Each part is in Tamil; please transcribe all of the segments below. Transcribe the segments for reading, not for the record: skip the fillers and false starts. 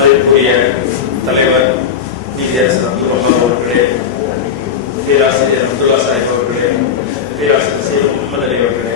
மதிப்புரிய தலைவர் நீதியரசர் அப்துல் வஹாப் அவர்களே, பேராசிரியர் அப்துல்லா சாஹிப் அவர்களே, பேராசிரியர் சி முகமது அலி அவர்களே,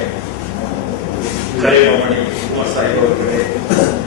கலைமாமணி உமர் சாஹிப் அவர்களே,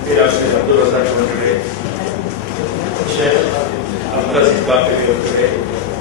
பேராசிரியர் அப்துல் ரசாக் அவர்களே, ஷேக் அப்துல் அசீஸ் பாக்கவி அவர்களே,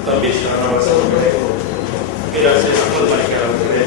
தம்பி ஷானவாஸ் அவர்களே, பேராசிரியர் அப்துல் மலிக் அவர்களே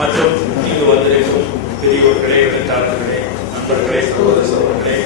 மற்றும் இங்கு வந்திருக்கும் பெரியோர்களே, எழுத்தாளர்களே, நண்பர்களே, சகோதர சகோதரர்களே,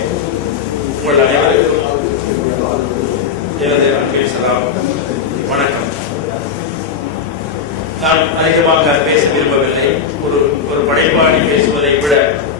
உங்கள் அனைவருக்கும் எனது அன்பின் சலாம், வணக்கம். நான் அதிகமாக பேச விரும்பவில்லை. ஒரு படைப்பாளி பேசுவதை விட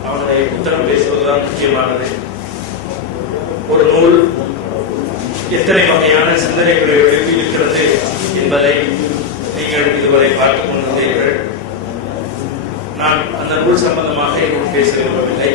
அவனுடைய புத்தகம் பேசுவதுதான் முக்கியமானது. ஒரு நூல் எத்தனை வகையான சிந்தனைகளை எழுப்பியிருக்கிறது என்பதை நீங்கள் இதுவரை பார்த்துக் கொண்டிருந்தீர்கள். நான் அந்த நூல் சம்பந்தமாக இன்னும் பேச விரும்பவில்லை.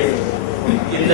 இந்த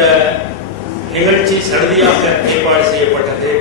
நிகழ்ச்சி சடுதியாக ஏற்பாடு செய்யப்பட்டது,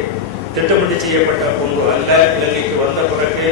திட்டமிட்டு செய்யப்பட்ட ஒன்று அல்ல. இலங்கைக்கு வந்த பிறகு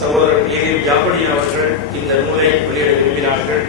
சகோதரர் ஏவிஎம் ஜாபடி அவர்கள் இந்த நூலை வெளியிட விரும்பினார்கள்.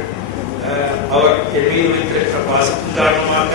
அவர் என் மீது வைத்திருக்கிற பாசத்தின் காரணமாக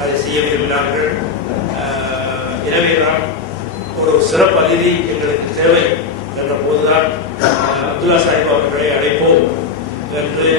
அதை செய்ய விரும்பினார்கள். எனவேதான் ஒரு சிறப்பு அதிதி எங்களுக்கு தேவை என்ற போதுதான் அப்துல்லா சாஹிப் அவர்களை அழைப்போம் என்று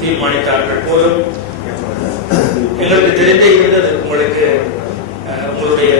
தீர்மானித்தார்கள். போதும் எங்களுக்கு தெரிந்தே இருந்தது, உங்களுக்கு உங்களுடைய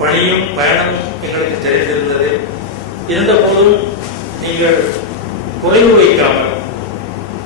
பணியும் பயணமும் எங்களுக்கு தெரிந்திருந்தது. இருந்த போதும் நீங்கள் குறைவு வைக்காமல்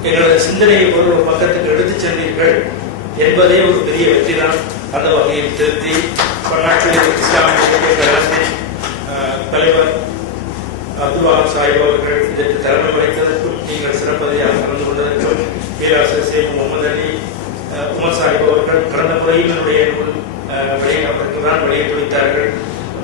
எங்களது சிந்தனையை ஒரு பக்கத்துக்கு எடுத்துச் சென்றீர்கள் என்பதே ஒரு பெரிய வெற்றி தான். அந்த வகையில் திருத்தி பன்னாட்டு இஸ்லாமிய தலைவர் அப்துல் வஹாப் சாஹிப் அவர்கள் இதற்கு தலைமை வகித்ததற்கும் நீங்கள் சிறப்பதியாக கலந்து கொண்டதற்கும் பேராசிரியர் சி முகமது அலி உமர் சாஹிப் அவர்கள் கடந்த முறையில் என்னுடைய நூல் வெளியிடப்பட்டுதான் வெளியிட்டுவித்தார்கள்.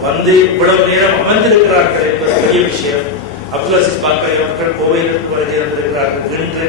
வந்து இவ்வளவு நேரம் அமர்ந்திருக்கிறார்கள் என்பது பெரிய விஷயம். அப்துல் அசீஸ் பாக்கவி அவர்கள் கோவையிலிருந்து வருகிறார்கள் என்று,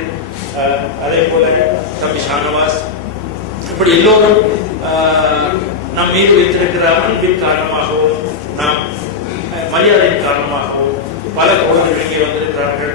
அதே போல தம்பி ஷானவாஸ், இப்படி எல்லோரும் நம் மீது வைத்திருக்கிற அன்பின் காரணமாகவும் நாம் மரியாதையின் காரணமாகவும் பல சகோதரர்கள் இங்கே வந்திருக்கிறார்கள்.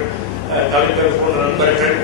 கவிஞர்கள் போன்ற நண்பர்கள்,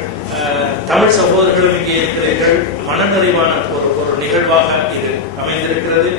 தமிழ் சகோதரர்களும் இங்கே இருக்கிறீர்கள். மனநிறைவான ஒரு நிகழ்வாக இது அமைந்திருக்கிறது.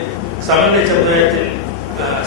சமநிலை சமுதாயத்தின்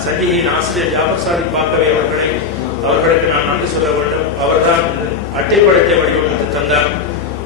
சண்டிகையின் ஆசிரியர் ஜாபர் சாதிக் பாக்கவே அவர்களுக்கு நான் நன்றி சொல்ல வேண்டும். அவர்தான் அட்டைப்படத்தை வடிவமைத்து தந்தார்.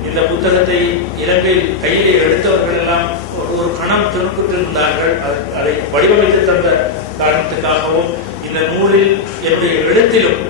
இந்த புத்தகத்தை இலங்கையில் கையிலே எடுத்தவர்கள் எல்லாம் ஒரு கணம் துணுக்கிட்டு இருந்தார்கள். அதை வடிவமைத்து தந்த காரணத்துக்காகவும், இந்த நூலில் என்னுடைய எழுத்திலும்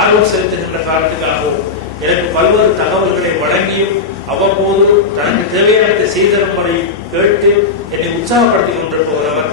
ஆர்வம் செலுத்துகின்ற காரணத்துக்காகவும், எனக்கு பல்வேறு தகவல்களை வழங்கியும் அவ்வப்போது தனக்கு தேவையான செய்தரும் வரை கேட்டு என்னை உற்சாகப்படுத்திக் கொண்டிருப்பவர்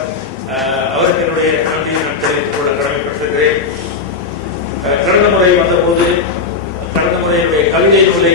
அவருக்கு என்னுடைய நன்றியை நான் தெரிவித்துக் கொள்ள கடமைப்பட்டிருக்கிறேன். கடந்த முறை வந்தபோது கடந்த முறையுடைய கவிதை நூலை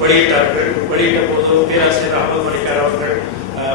வெளியிட்டார்கள். வெளியிட்ட போது பேராசிரியர் அஹமது மணிக்கார் அவர்கள்,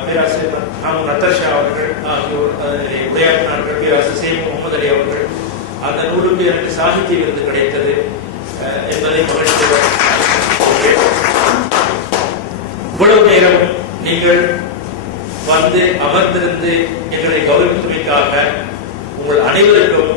பேராசிரியர் நத்தாஷா அவர்கள் ஆகியோர் உரையாற்றினார்கள். பேராசிரியர் சி முகமது அலி அவர்கள். அந்த நூலுக்கு எனக்கு சாகித்ய விருது கிடைத்தது என்பதை மகிழ்ச்சியுடன் இவ்வளவு நேரம் நீங்கள் வந்து அமர்ந்திருந்து எங்களை கௌரவித்தமைக்காக உங்கள் அனைவருக்கும்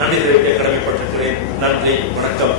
நன்றி தெரிவிக்க கடமைப்பட்டிருக்கிறேன். நன்றி, வணக்கம்.